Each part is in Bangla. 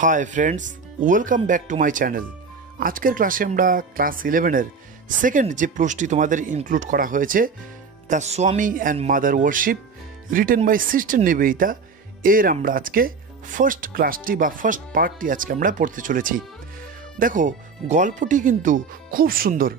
Hi friends, welcome back to my channel. আজকের ক্লাসে আমরা ক্লাস 11-এর সেকেন্ড যে প্রশ্নটি তোমাদের ইনক্লুড করা হয়েছে, the Swami and mother worship written by sister Nivedita, এর আমরা আজকে ফার্স্ট ক্লাসটি বা ফার্স্ট পার্টটি আজকে আমরা পড়তে চলেছি। দেখো, গল্পটি কিন্তু খুব সুন্দর।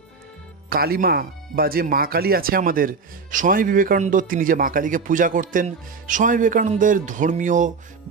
কালীমা বা যে মা কালী আছে আমাদের, স্বামী বিবেকানন্দ তিনি যে মা কালীকে পূজা করতেন, স্বামী বিবেকানন্দের ধর্মীয়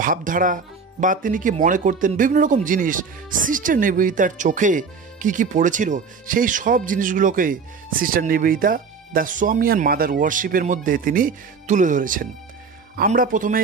ভাবধারা বা তিনি কি মনে করতেন, বিভিন্ন রকম জিনিস সিস্টার নিবেদিতার চোখে কি কি পড়েছিল, সেই সব জিনিসগুলোকে sister Nivedita the Swami and mother ওয়ার্শিপের মধ্যে তিনি তুলে ধরেছেন। আমরা প্রথমে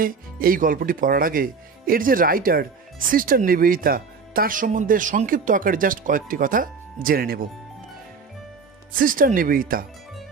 এই গল্পটি পড়ার আগে এর যে রাইটার সিস্টার নিবেদিতা, তার সম্বন্ধে সংক্ষিপ্ত আকারে জাস্ট কয়েকটি কথা জেনে নেব। সিস্টার নিবেদিতা,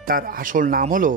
তার আসল নাম হলো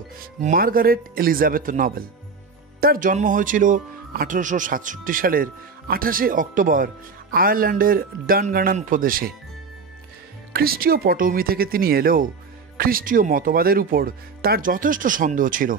মার্গারেট এলিজাবেথ নবেল। তার জন্ম হয়েছিল 1867 সালের 28 অক্টোবর আয়ারল্যান্ডের ডানগানান প্রদেশে। খ্রিস্টীয় পটভূমি থেকে তিনি এলেও খ্রিস্টীয় মতবাদের উপর তার যথেষ্ট সন্দেহ ছিল,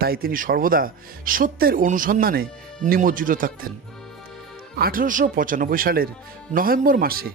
তাই তিনি সর্বদা সত্যের অনুসন্ধানে নিমজ্জিত থাকতেন। 1895 সালের নভেম্বর মাসে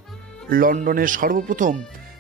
লন্ডনে সর্বপ্রথম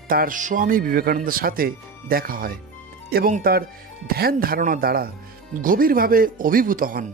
তার স্বামী বিবেকানন্দের সাথে দেখা হয় এবং তার ধ্যান ধারণা দ্বারা গভীরভাবে অভিভূত হন।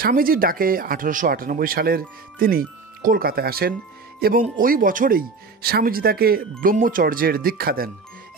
স্বামীজির ডাকে 1898 সালের তিনি কলকাতায় আসেন এবং ওই বছরেই স্বামীজি তাকে ব্রহ্মচর্যের দীক্ষা দেন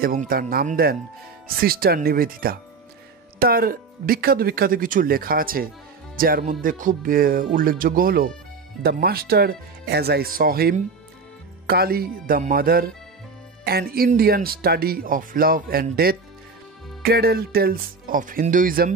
এবং তার নাম দেন সিস্টার নিবেদিতা। তার বিখ্যাত কিছু লেখা আছে, যার মধ্যে খুব উল্লেখযোগ্য হলো the master as I saw him, Kali the mother, an Indian study of love and death, cradle tales of Hinduism,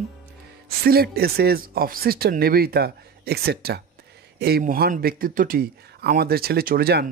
select essays of sister Nivedita, etcetera. এই মহান ব্যক্তিত্বটি আমাদের ছেলে চলে যান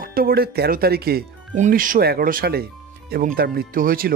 অক্টোবরের 13 তারিখে 1911 সালে এবং তার মৃত্যু হয়েছিল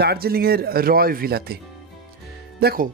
দার্জিলিংয়ের রয় ভিলাতে। দেখো,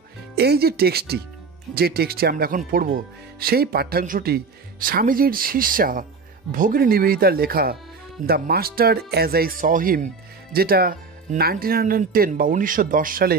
এই যে টেক্সটটি আমরা এখন পড়ব, সেই পাঠ্যাংশটি স্বামীজির শিষ্যা ভগিনী নিবেদিতার লেখা the master as I saw him, যেটা 1910 বা 1910 সালে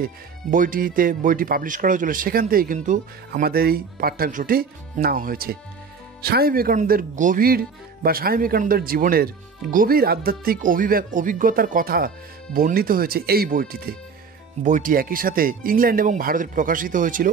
বইটি পাবলিশ করা হয়েছিল, সেখান থেকে কিন্তু আমাদের এই পাঠ্যাংশটি নেওয়া হয়েছে। স্বামী বিবেকানন্দের জীবনের গভীর আধ্যাত্মিক অভিজ্ঞতার কথা বর্ণিত হয়েছে এই বইটিতে। বইটি একই সাথে ইংল্যান্ড এবং ভারতে প্রকাশিত হয়েছিল।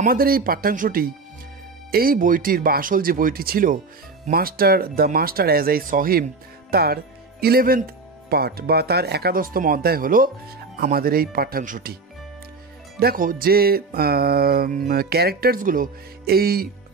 আমাদের এই পাঠ্যাংশটি এই বইটির বা আসল যে বইটি ছিল the master as I saw him, তার 11th পার্ট বা তার 11তম অধ্যায় হলো আমাদের এই পাঠ্যাংশটি। দেখো, যে ক্যারেক্টার্সগুলো এই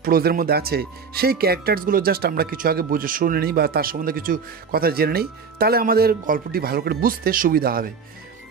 প্রোজের মধ্যে আছে, সেই ক্যারেক্টার্সগুলো জাস্ট আমরা কিছু আগে শুনে নিই বা তার সম্বন্ধে কিছু কথা জেনে নিই, তাহলে আমাদের গল্পটি ভালো করে বুঝতে সুবিধা হবে।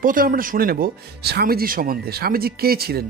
প্রথমে আমরা শুনে নেব স্বামীজি সম্বন্ধে। স্বামীজি কে ছিলেন?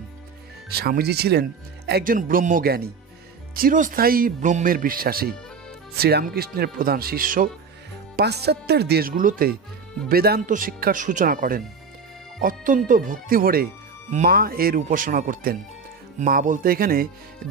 স্বামীজি ছিলেন একজন ব্রহ্মজ্ঞানী, চিরস্থায়ী ব্রহ্মের বিশ্বাসী, শ্রীরামকৃষ্ণের প্রধান শিষ্য। পাশ্চাত্যের দেশগুলোতে বেদান্ত শিক্ষার সূচনা করেন। অত্যন্ত ভক্তিভরে মা এর উপাসনা করতেন। মা বলতে এখানে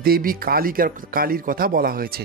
দেবী কালীর কথা বলা হয়েছে।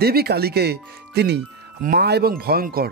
দেবী কালীকে তিনি মা এবং ভয়ঙ্কর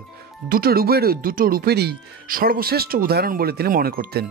দুটো রূপেরই সর্বশ্রেষ্ঠ উদাহরণ বলে তিনি মনে করতেন।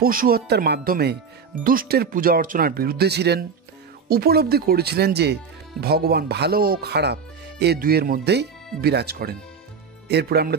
পশু হত্যার মাধ্যমে দুষ্টের পূজা অর্চনার বিরুদ্ধে ছিলেন। উপলব্ধি করেছিলেন যে ভগবান ভালো ও খারাপ এ দুয়ের মধ্যেই বিরাজ করেন। এরপর আমরা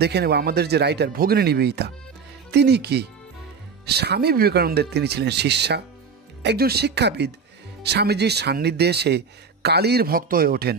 দেখে নেব আমাদের যে রাইটার ভগিনী নিবেদিতা, তিনি কি? স্বামী বিবেকানন্দের তিনি ছিলেন শিষ্যা, একজন শিক্ষাবিদ। স্বামীজির সান্নিধ্যে এসে কালীর ভক্ত হয়ে ওঠেন।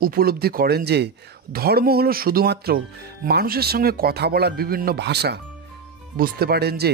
উপলব্ধি করেন যে ধর্ম হলো শুধুমাত্র মানুষের সঙ্গে কথা বলার বিভিন্ন ভাষা। বুঝতে পারেন যে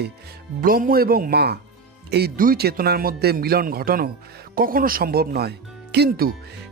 ব্রহ্ম এবং মা এই দুই চেতনার মধ্যে মিলন ঘটানো কখনো সম্ভব নয়, কিন্তু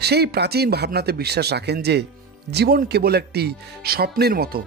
সেই প্রাচীন ভাবনাতে বিশ্বাস রাখেন যে জীবন কেবল একটি স্বপ্নের মতো,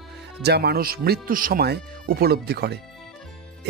যা মানুষ মৃত্যুর সময় উপলব্ধি করে।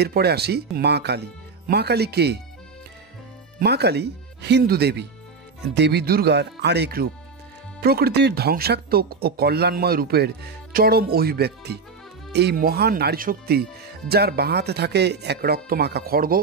এরপরে আসি মা কালী। মা কালী কে? মা কালী হিন্দু দেবী, দেবী দুর্গার আরেক রূপ, প্রকৃতির ধ্বংসাত্মক ও কল্যাণময় রূপের চরম অভিব্যক্তি। এই মহান নারী শক্তি, যার বাঁ হাতে থাকে এক রক্তমাখা খড়গ,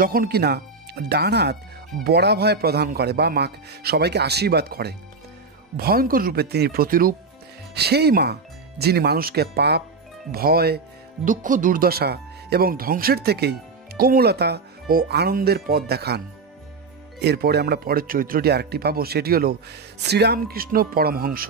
যখন কিনা ডান হাত বরাভয় প্রদান করে বা মা সবাইকে আশীর্বাদ করে। ভয়ঙ্কর রূপে তিনি প্রতিরূপ। সেই মা যিনি মানুষকে পাপ, ভয়, দুঃখ, দুর্দশা এবং ধ্বংসের থেকেই কোমলতা ও আনন্দের পথ দেখান। এরপরে আমরা পরের চরিত্রটি আরেকটি পাবো, সেটি হলো শ্রীরামকৃষ্ণ পরমহংস।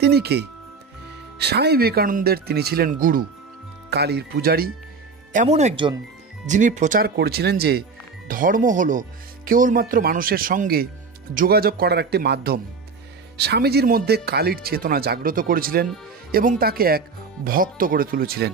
তিনি কে? স্বামী বিবেকানন্দের তিনি ছিলেন গুরু, কালীর পূজারী, এমন একজন যিনি প্রচার করেছিলেন যে ধর্ম হলো কেবলমাত্র মানুষের সঙ্গে যোগাযোগ করার একটি মাধ্যম। স্বামীজির মধ্যে কালীর চেতনা জাগ্রত করেছিলেন এবং তাকে এক ভক্ত করে তুলেছিলেন।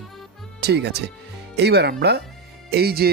ঠিক আছে, এইবার আমরা এই যে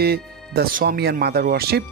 the Swami and mother warship,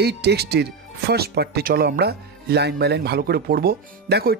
এই টেক্সটটির ফার্স্ট পার্টটি চলো আমরা লাইন বাই লাইন ভালো করে পড়বো। দেখো এই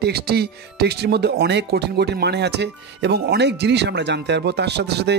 টেক্সটির মধ্যে অনেক কঠিন কঠিন মানে আছে এবং অনেক জিনিস আমরা জানতে পারবো। তার সাথে সাথে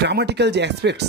গ্রামাটিক্যাল যে অ্যাসপেক্টস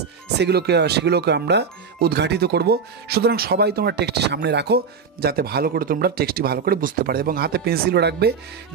সেগুলোকে আমরা উদ্ঘাটিত করব। সুতরাং সবাই তোমরা টেক্সটটি সামনে রাখো যাতে ভালো করে তোমরা টেক্সটটি ভালো করে বুঝতে পারো, এবং হাতে পেন্সিলও রাখবে।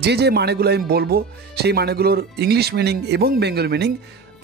যে যে মানেগুলো আমি বলবো সেই মানেগুলোর ইংলিশ মিনিং এবং বেঙ্গল মিনিং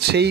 সেই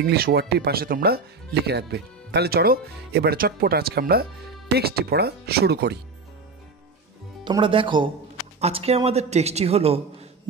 ইংলিশ ওয়ার্ডটির পাশে তোমরা লিখে রাখবে। তাহলে চলো এবারে চটপট আজকে আমরা টেক্সটটি পড়া শুরু করি। তোমরা দেখো আজকে আমাদের টেক্সটটি হলো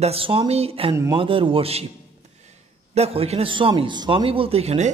the Swami and mother warship. দেখো এখানে স্বামী বলতে এখানে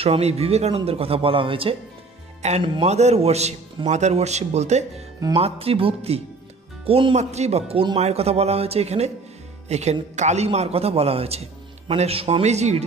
স্বামী বিবেকানন্দের কথা বলা হয়েছে। অ্যান্ড মাদার ওয়ারশিপ বলতে মাতৃভক্তি। কোন মাতৃ বা কোন মায়ের কথা বলা হয়েছে? এখানে কালী মার কথা বলা হয়েছে। মানে স্বামীজির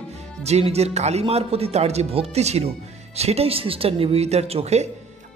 যে নিজের কালী মার প্রতি তার যে ভক্তি ছিল সেটাই সিস্টার নিবেদিতার চোখে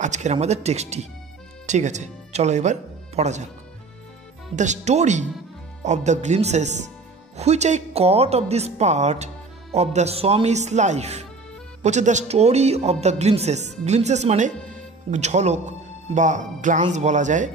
আজকের আমাদের টেক্সটটি। ঠিক আছে, চলো এবার পড়া যাক। The story of the glimpses which I caught of this part of the Swami's life. বলছে the story of the glimpses মানে ঝলক বা গ্লান্স বলা যায়।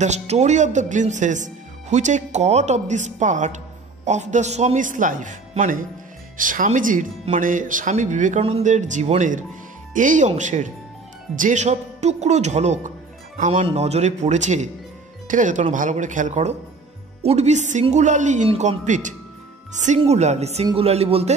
The story of the glimpses which I caught of this part of the Swami's life মানে স্বামীজির মানে স্বামী বিবেকানন্দের জীবনের এই অংশের যেসব টুকরো ঝলক আমার নজরে পড়েছে, ঠিক আছে, তোমরা ভালো করে খেয়াল করো। Would be singularly incomplete. Singularly বলতে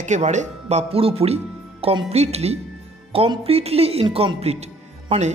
একেবারে বা পুরোপুরি, কমপ্লিটলি ইনকমপ্লিট মানে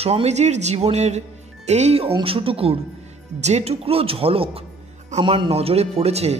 স্বামীজির জীবনের এই অংশটুকুর যে টুকরো ঝলক আমার নজরে পড়েছে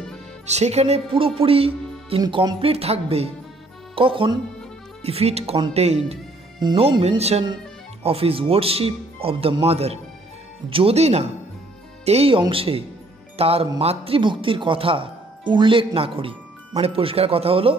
সেখানে পুরোপুরি ইনকমপ্লিট থাকবে। কখন? If it contained no mention of his worship of the mother. যদি না এই অংশে তার মাতৃভক্তির কথা উল্লেখ না করি। মানে পরিষ্কার কথা হলো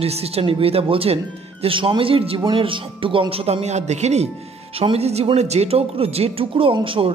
যে সিস্টার নিবেদিতা বলছেন যে স্বামীজির জীবনের সবটুকু অংশ তো আমি আর দেখিনি, স্বামীজির জীবনের যে টুকরো অংশর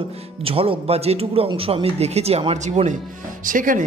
ঝলক বা যে টুকরো অংশ আমি দেখেছি আমার জীবনে, সেখানে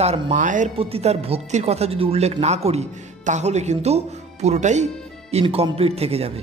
তার মায়ের প্রতি তার ভক্তির কথা যদি উল্লেখ না করি তাহলে কিন্তু পুরোটাই ইনকমপ্লিট থেকে যাবে।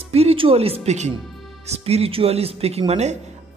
স্পিরিচুয়ালি স্পিকিং মানে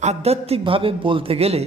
আধ্যাত্মিকভাবে বলতে গেলে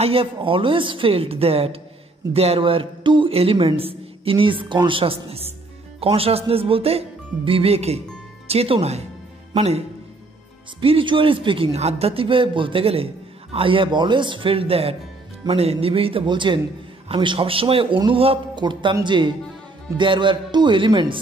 I have always felt that there were two elements in his consciousness বলতে বিবেকে, চেতনায়। মানে স্পিরিচুয়ালি স্পিকিং আধ্যাত্মিকভাবে বলতে গেলে I have always felt that মানে নিবেদিতা বলছেন আমি সবসময় অনুভব করতাম যে there were two elements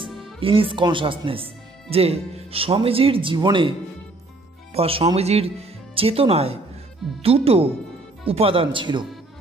in his consciousness, যে স্বামীজির জীবনে বা স্বামীজির চেতনায় দুটো উপাদান ছিল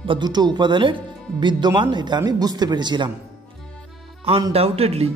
বা দুটো উপাদানের বিদ্যমান, এটা আমি বুঝতে পেরেছিলাম। Undoubtedly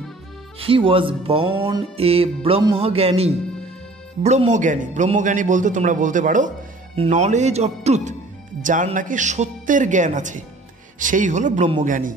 he was born a ব্রহ্মজ্ঞানী বলতে তোমরা বলতে পারো নলেজ অফ ট্রুথ, যার নাকি সত্যের জ্ঞান আছে, সেই হলো ব্রহ্মজ্ঞানী।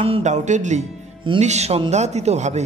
আনডাউটেডলি নিঃসন্দেহাতীতভাবে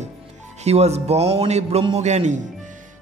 হি ওয়াজ বর্ন এ ব্রহ্মজ্ঞানী।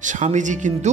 স্বামীজি কিন্তু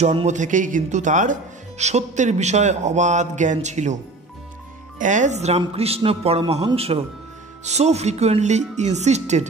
জন্ম থেকেই কিন্তু তার সত্যের বিষয়ে অবাধ জ্ঞান ছিল। As Ramakrishna Paramahamsa so frequently insisted,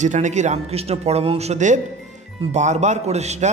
যেটা নাকি রামকৃষ্ণ পরমহংসদেব বারবার করে সেটা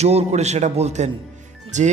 জোর করে সেটা বলতেন যে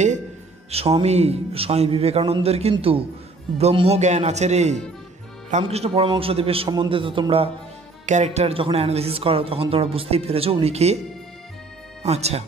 স্বামী বিবেকানন্দের কিন্তু ব্রহ্মজ্ঞান আছে রে। রামকৃষ্ণ পরমহংসদেবের সম্বন্ধে তো তোমরা ক্যারেক্টার যখন অ্যানালিসিস করো তখন তোমরা বুঝতেই পেরেছো উনি কে। আচ্ছা,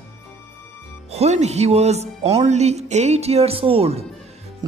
when he was only 8 years old,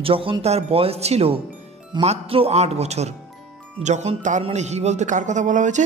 যখন তার বয়স ছিল মাত্র 8 বছর, যখন তার মানে হি বলতে কার কথা বলা হয়েছে?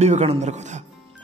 বিবেকানন্দের কথা।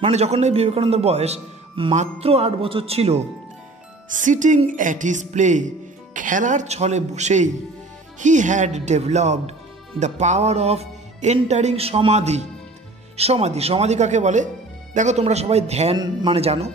মানে যখন এই বিবেকানন্দের বয়স মাত্র 8 বছর ছিল, সিটিং অ্যাট হিজ প্লে, খেলার ছলে বসেই, he had developed the power of entering সমাধি কাকে বলে? দেখো তোমরা সবাই ধ্যান মানে জানো,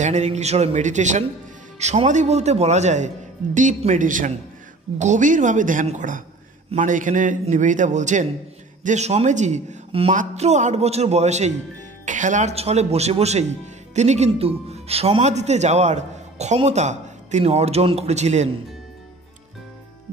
ধ্যানের ইংলিশ হলো মেডিটেশন। সমাধি বলতে বলা যায় ডিপ মেডিটেশন, গভীরভাবে ধ্যান করা। মানে এখানে নিবেদিতা বলছেন যে স্বামীজি মাত্র 8 বছর বয়সেই খেলার ছলে বসে বসেই তিনি কিন্তু সমাধিতে যাওয়ার ক্ষমতা তিনি অর্জন করেছিলেন।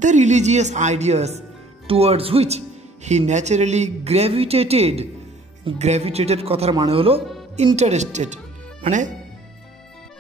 The religious ideas towards which he naturally gravitated কথার মানে হলো ইন্টারেস্টেড,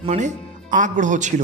মানে আগ্রহ ছিল।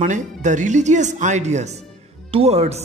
মানে the religious ideas towards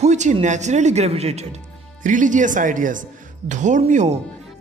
which he naturally gravitated, religious ideas, ধর্মীয়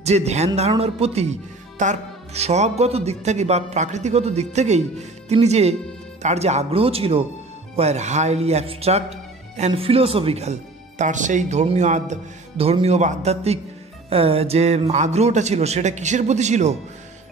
যে ধ্যান ধারণার প্রতি তার স্বভাবগত দিক থেকে বা প্রাকৃতিকগত দিক থেকেই তার যে আগ্রহ ছিল, were highly abstract and philosophical. তার সেই ধর্মীয় বা আধ্যাত্মিক যে আগ্রহটা ছিল সেটা কিসের প্রতি ছিল?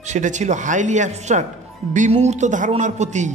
সেটা ছিল হাইলি অ্যাবস্ট্রাক্ট, বিমূর্ত ধারণার প্রতি,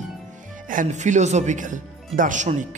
অ্যান্ড ফিলোসফিক্যাল, দার্শনিক।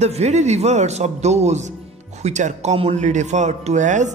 The very reverse of those which are commonly referred to as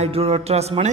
idolatrous মানে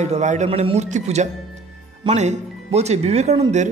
idol মানে মূর্তি পূজা। মানে বলছে বিবেকানন্দের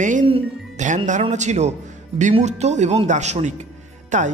মেইন ধ্যান ধারণা ছিল বিমূর্ত এবং দার্শনিক। তাই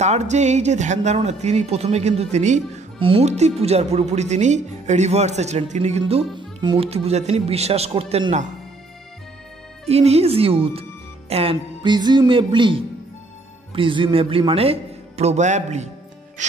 তার যে এই যে ধ্যান ধারণা, তিনি প্রথমে কিন্তু তিনি মূর্তি পূজার পুরোপুরি তিনি রিভার্সে ছিলেন। তিনি কিন্তু মূর্তি পূজা তিনি বিশ্বাস করতেন না। In his youth and presumably মানে প্রবাবলি,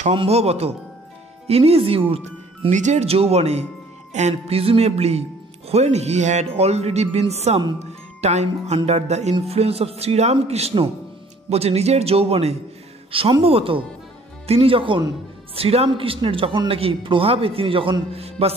সম্ভবত, ইন হিজ ইউথ নিজের যৌবনে, and presumably when he had already been some time under the influence of Sri Ramakrishna. বলছে নিজের যৌবনে সম্ভবত তিনি যখন শ্রীরামকৃষ্ণের যখন নাকি প্রভাবে তিনি যখন বা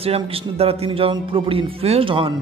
শ্রীরামকৃষ্ণের দ্বারা তিনি যখন পুরোপুরি ইনফ্লুয়েসড হন,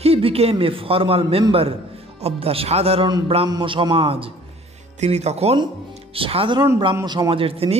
he became a formal member of the সাধারণ ব্রাহ্ম সমাজ। তিনি তখন সাধারণ ব্রাহ্ম সমাজের তিনি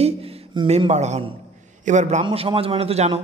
মেম্বার হন। এবার ব্রাহ্ম সমাজ মানে তো জানো,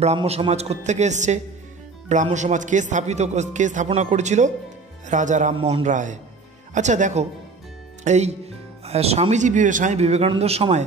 ব্রাহ্ম সমাজ কোত্থেকে এসছে? ব্রাহ্ম সমাজ কে স্থাপনা করেছিল? রাজা রামমোহন রায়। আচ্ছা দেখো, এই স্বামী বিবেকানন্দের সময়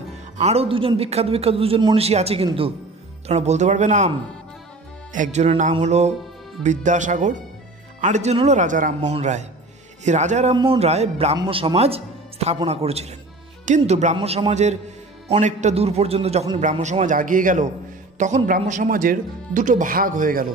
আরও বিখ্যাত দুজন মনীষী আছে, কিন্তু তোমরা বলতে পারবে নাম? একজনের নাম হলো বিদ্যাসাগর, আরেকজন হলো রাজা রামমোহন রায়। এই রাজা রামমোহন রায় ব্রাহ্ম সমাজ স্থাপনা করেছিলেন। কিন্তু ব্রাহ্ম সমাজের অনেকটা দূর পর্যন্ত যখন ব্রাহ্ম সমাজ আগিয়ে গেল, তখন ব্রাহ্ম সমাজের দুটো ভাগ হয়ে গেল।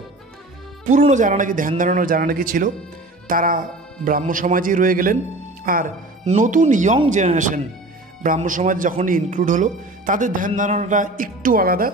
পুরনো যারা নাকি ধ্যান ধারণার যারা নাকি ছিল তারা ব্রাহ্ম সমাজই রয়ে গেলেন, আর নতুন ইয়ং জেনারেশন ব্রাহ্ম সমাজ যখনই ইনক্লুড হলো, তাদের ধ্যান ধারণাটা একটু আলাদা,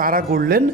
তারা গড়লেন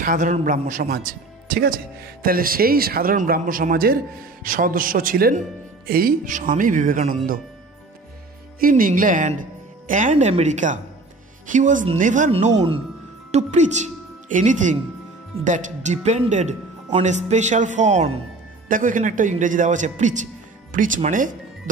সাধারণ ব্রাহ্ম সমাজ। ঠিক আছে, তাহলে সেই সাধারণ ব্রাহ্ম সমাজের সদস্য ছিলেন এই Swami Vivekananda. In England and America he was never known to preach anything that depended on a special form. দেখো এখানে একটা ইংরেজি দেওয়া আছে, প্রিচ মানে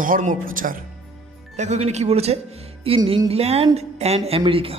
ধর্ম প্রচার। দেখো এখানে কি বলেছে, in England and America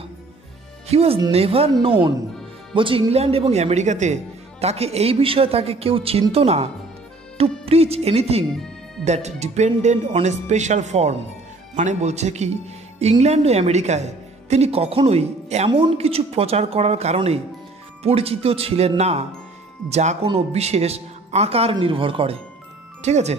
he was never known. বলছে ইংল্যান্ড এবং আমেরিকাতে তাকে এই বিষয়ে তাকে কেউ চিনত না, two preach anything that dependent on a special form. মানে বলছে কি, ইংল্যান্ড ও আমেরিকায় তিনি কখনোই এমন কিছু প্রচার করার কারণে পরিচিত ছিলেন না যা কোনো বিশেষ আকার নির্ভর করে। ঠিক আছে,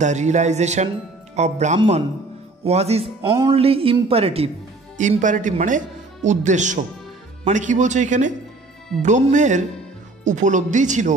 দ্য রিয়েলাইজেশন অফ ব্রাহ্মণ ওয়াজ ইজ অনলি ইম্পারেটিভ মানে উদ্দেশ্য। মানে কি বলছে এখানে, ব্রহ্মের উপলব্ধি ছিল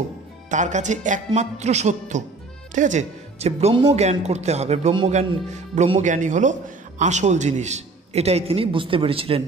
তার কাছে একমাত্র সত্য। ঠিক আছে, যে ব্রহ্মজ্ঞান করতে হবে, ব্রহ্মজ্ঞানী হলো আসল জিনিস, এটাই তিনি বুঝতে পেরেছিলেন।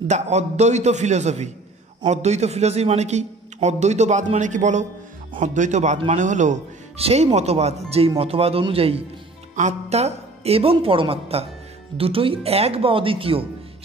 দ্য অদ্বৈত ফিলোসফি মানে কি? অদ্বৈতবাদ মানে কি বলো? অদ্বৈতবাদ মানে হলো সেই মতবাদ যেই মতবাদ অনুযায়ী আত্মা এবং পরমাত্মা দুটোই এক বা অদ্বিতীয়।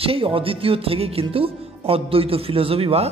সেই অদ্বিতীয় থেকে কিন্তু অদ্বৈত ফিলোসফি বা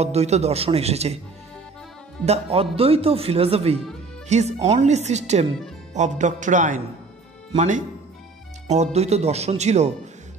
অদ্বৈত দর্শন এসেছে। দ্য অদ্বৈত philosophy his only system of ডক্ট্রাইন, মানে অদ্বৈত দর্শন ছিল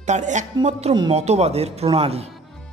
তার একমাত্র মতবাদের প্রণালী।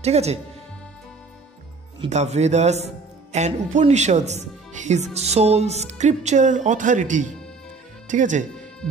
ঠিক আছে, the Vedas and Upanishads his sole scriptural authority. ঠিক আছে,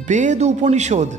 বেদ ও উপনিষদ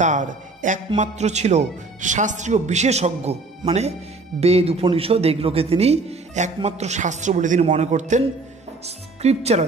তার একমাত্র ছিল শাস্ত্রীয় বিশেষজ্ঞ, মানে বেদ উপনিষদ এগুলোকে তিনি একমাত্র শাস্ত্র বলে তিনি মনে করতেন।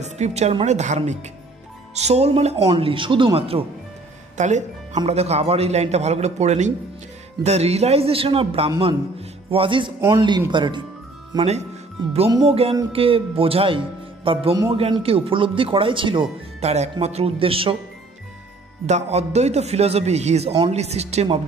স্ক্রিপচার মানে ধার্মিক, সোল মানে অনলি, শুধুমাত্র। তাহলে আমরা দেখো আবার এই লাইনটা ভালো করে পড়ে নিই। দ্য রিয়েলাইজেশন অফ ব্রাহ্মণ ওয়াজ ইজ অনলি ইম্পারেটিভ, মানে ব্রহ্মজ্ঞানকে বোঝাই বা ব্রহ্মজ্ঞানকে উপলব্ধি করাই ছিল তার একমাত্র উদ্দেশ্য। দ্য অদ্বৈত philosophy his only system of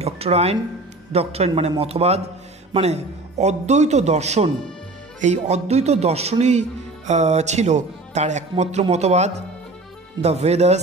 doctrine মানে মতবাদ, মানে অদ্বৈত দর্শন, এই অদ্বৈত দর্শনই ছিল তার একমাত্র মতবাদ। The Vedas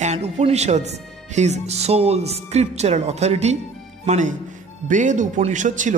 and Upanishads his sole scriptural authority, মানে বেদ উপনিষদ ছিল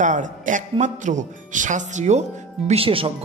তার একমাত্র শাস্ত্রীয় বিশেষজ্ঞ।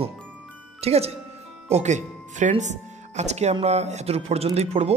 ঠিক আছে, ওকে ফ্রেন্ডস, আজকে আমরা এতটুকু পর্যন্তই পড়ব।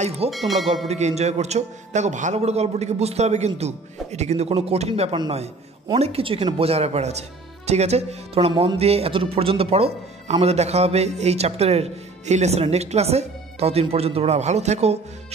আই হোপ তোমরা গল্পটিকে এনজয় করছো। দেখো ভালো করে গল্পটিকে বুঝতে হবে, কিন্তু এটি কিন্তু কোনো কঠিন ব্যাপার নয়, অনেক কিছু এখানে বোঝার ব্যাপার আছে। ঠিক আছে, তোমরা মন দিয়ে এতটুকু পর্যন্ত পড়ো। আমাদের দেখা হবে এই চ্যাপ্টারের এই লেসনের নেক্সট ক্লাসে। ততদিন পর্যন্ত তোমরা ভালো থেকো,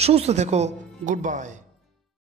সুস্থ থেকো, গুড বাই।